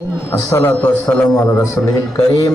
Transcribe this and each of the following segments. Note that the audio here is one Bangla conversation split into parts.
আসসালাতু ওয়াসসালামু আলা রাসূলিল কারীম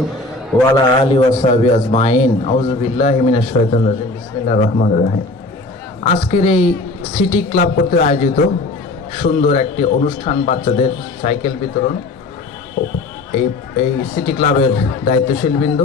ওয়া আলা আলিহি ওয়া সাহবিহি আজমাইন। আউযু বিল্লাহি মিনাশ শাইতানির রাজিম। বিসমিল্লাহির রহমানির রহিম। আজকের এই সিটি ক্লাব কর্তৃক আয়োজিত সুন্দর একটি অনুষ্ঠান, বাচ্চাদের সাইকেল বিতরণ। এই এই সিটি ক্লাবের দায়িত্বশীল বৃন্দ,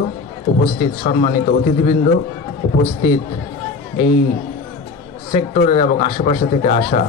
উপস্থিত সম্মানিত অতিথিবৃন্দ, উপস্থিত এই সেক্টরের এবং আশেপাশে থেকে আসা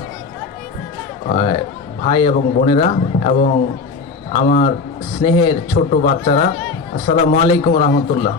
ভাই এবং বোনেরা এবং আমার স্নেহের ছোট বাচ্চারা, আসসালামু আলাইকুম রহমতুল্লাহ।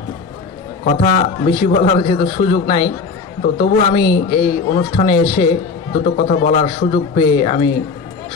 কথা বেশি বলার যেহেতু সুযোগ নাই, তো তবু আমি এই অনুষ্ঠানে এসে দুটো কথা বলার সুযোগ পেয়ে আমি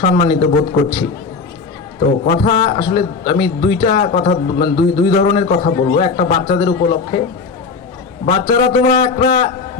সম্মানিত বোধ করছি। তো কথা আসলে আমি দুইটা কথা, দুই ধরনের কথা বলবো। একটা বাচ্চাদের উপলক্ষে। বাচ্চারা, তোমরা একটা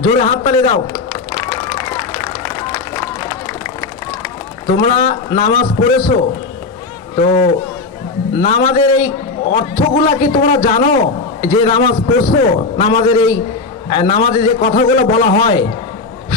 জোরে হাততালি দাও। তোমরা নামাজ পড়েছো, তো নামাজের এই অর্থগুলা কি তোমরা জানো? যে নামাজ পড়ছো, নামাজের এই নামাজে যে কথাগুলো বলা হয়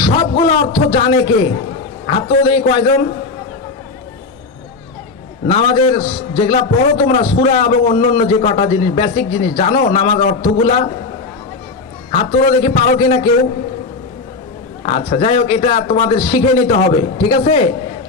সবগুলো অর্থ জানে কে? হাত তো দেই কয়জন? নামাজের যেগুলা পড়ো তোমরা, সূরা এবং অন্যান্য যে কটা জিনিস, বেসিক জিনিস জানো নামাজের অর্থগুলা? হাত তোলা দেখি, পারো কিনা কেউ? আচ্ছা, যাই হোক, এটা তোমাদের শিখে নিতে হবে, ঠিক আছে?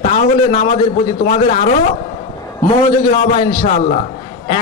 তাহলে নামাজের প্রতি তোমাদের আরো মনোযোগী হবা ইনশাআল্লাহ।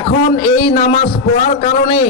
এখন এই নামাজ পড়ার কারণে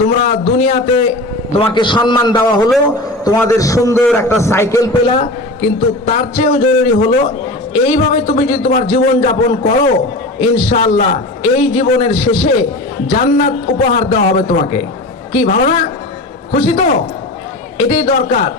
তোমরা দুনিয়াতে তোমাকে সম্মান দেওয়া হলো, তোমাদের সুন্দর একটা সাইকেল পেলা, কিন্তু তার চেয়েও জরুরি হলো এইভাবে তুমি যদি তোমার জীবন যাপন করো, ইনশাআল্লাহ এই জীবনের শেষে জান্নাত উপহার দেওয়া হবে তোমাকে। কি ভালো না? খুশি তো? এটাই দরকার।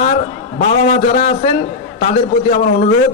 আর বাবা মা যারা আছেন তাদের প্রতি আমার অনুরোধ,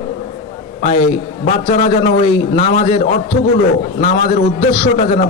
এই বাচ্চারা যেন ওই নামাজের অর্থগুলো, নামাজের উদ্দেশ্যটা যেন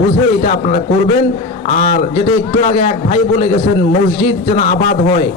বুঝে এটা আপনারা করবেন। আর যেটা একটু আগে এক ভাই বলে গেছেন, মসজিদ যেন আবাদ হয়,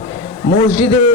মসজিদে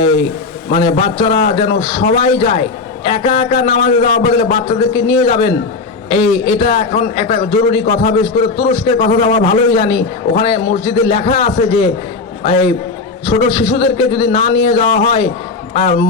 এই মানে বাচ্চারা যেন সবাই যায়, একা একা নামাজে যাওয়ার বদলে বাচ্চাদেরকে নিয়ে যাবেন। এটা এখন একটা জরুরি কথা। বেশ করে তুরস্কের কথা তো আমরা ভালোই জানি, ওখানে মসজিদে লেখা আছে যে এই ছোট শিশুদেরকে যদি না নিয়ে যাওয়া হয়,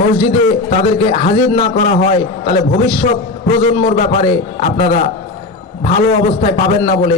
মসজিদে তাদেরকে হাজির না করা হয়, তাহলে ভবিষ্যৎ প্রজন্মর ব্যাপারে আপনারা ভালো অবস্থায় পাবেন না বলে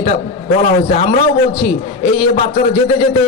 এটা বলা হয়েছে। আমরাও বলছি, এই যে বাচ্চারা যেতে যেতে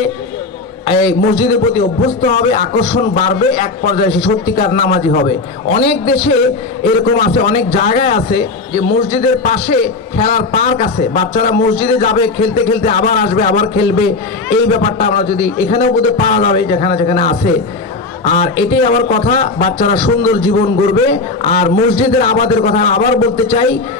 এই মসজিদের প্রতি অভ্যস্ত হবে, আকর্ষণ বাড়বে, এক পর্যায়ে সে সত্যিকার নামাজি হবে। অনেক দেশে এরকম আছে, অনেক জায়গায় আছে যে মসজিদের পাশে খেলার পার্ক আছে, বাচ্চারা মসজিদে যাবে, খেলতে খেলতে আবার আসবে, আবার খেলবে। এই ব্যাপারটা আমরা যদি এখানেও বোধহয় পাওয়া যাবে, যেখানে যেখানে আছে। আর এটাই আমার কথা, বাচ্চারা সুন্দর জীবন গড়বে। আর মসজিদের আবাদের কথা আবার বলতে চাই,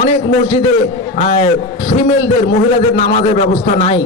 অনেক মসজিদে ফিমেলদের, মহিলাদের নামাজের ব্যবস্থা নাই,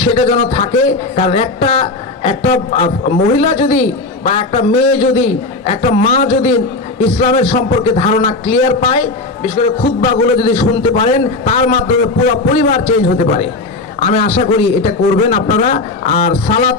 সেটা যেন থাকে। কারণ একটা মহিলা যদি বা একটা মেয়ে যদি, একটা মা যদি ইসলামের সম্পর্কে ধারণা ক্লিয়ার পায়, বিশেষ করে খুতবাগুলো যদি শুনতে পারেন, তার মাধ্যমে পুরো পরিবার চেঞ্জ হতে পারে। আমি আশা করি এটা করবেন আপনারা। আর সালাত,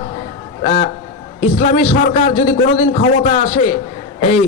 ইসলামী সরকার যদি কোনোদিন ক্ষমতায় আসে, এই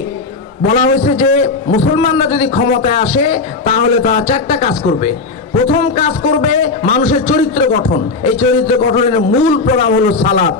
বলা হয়েছে যে মুসলমানরা যদি ক্ষমতায় আসে তাহলে তারা চারটা কাজ করবে। প্রথম কাজ করবে মানুষের চরিত্র গঠন। এই চরিত্র গঠনের মূল প্রোগ্রাম হলো সালাত।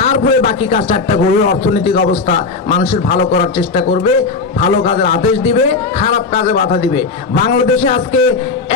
তারপরে বাকি কাজ চারটা করবে। অর্থনৈতিক অবস্থা মানুষের ভালো করার চেষ্টা করবে, ভালো কাজের আদেশ দিবে, খারাপ কাজে বাধা দিবে। বাংলাদেশে আজকে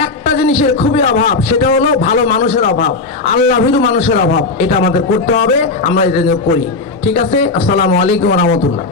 একটা জিনিসের খুবই অভাব, সেটা হলো ভালো মানুষের অভাব, আল্লাহ ভীরু মানুষের অভাব। এটা আমাদের করতে হবে, আমরা এটা করি। ঠিক আছে? আসসালামু আলাইকুম রহমতুল্লাহ।